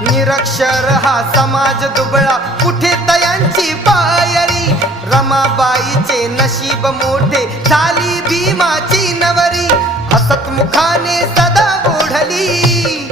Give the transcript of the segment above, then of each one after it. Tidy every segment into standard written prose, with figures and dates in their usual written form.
निरक्षर हा समाज दुबळा, कुठे तयांची पायरी. रमाबाईचे नशीब मोठे, झाली भीमाची नवरी. हसत मुखाने सदा ओढली,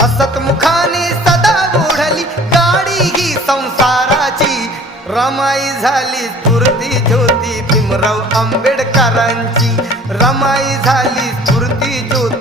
हसत मुखाने सदा ओढली गाडी ही संसाराची. रमाई झाली स्फूर्ती ज्योती भीमराव आंबेडकरांची. रमाई झाली स्फूर्ती ज्योती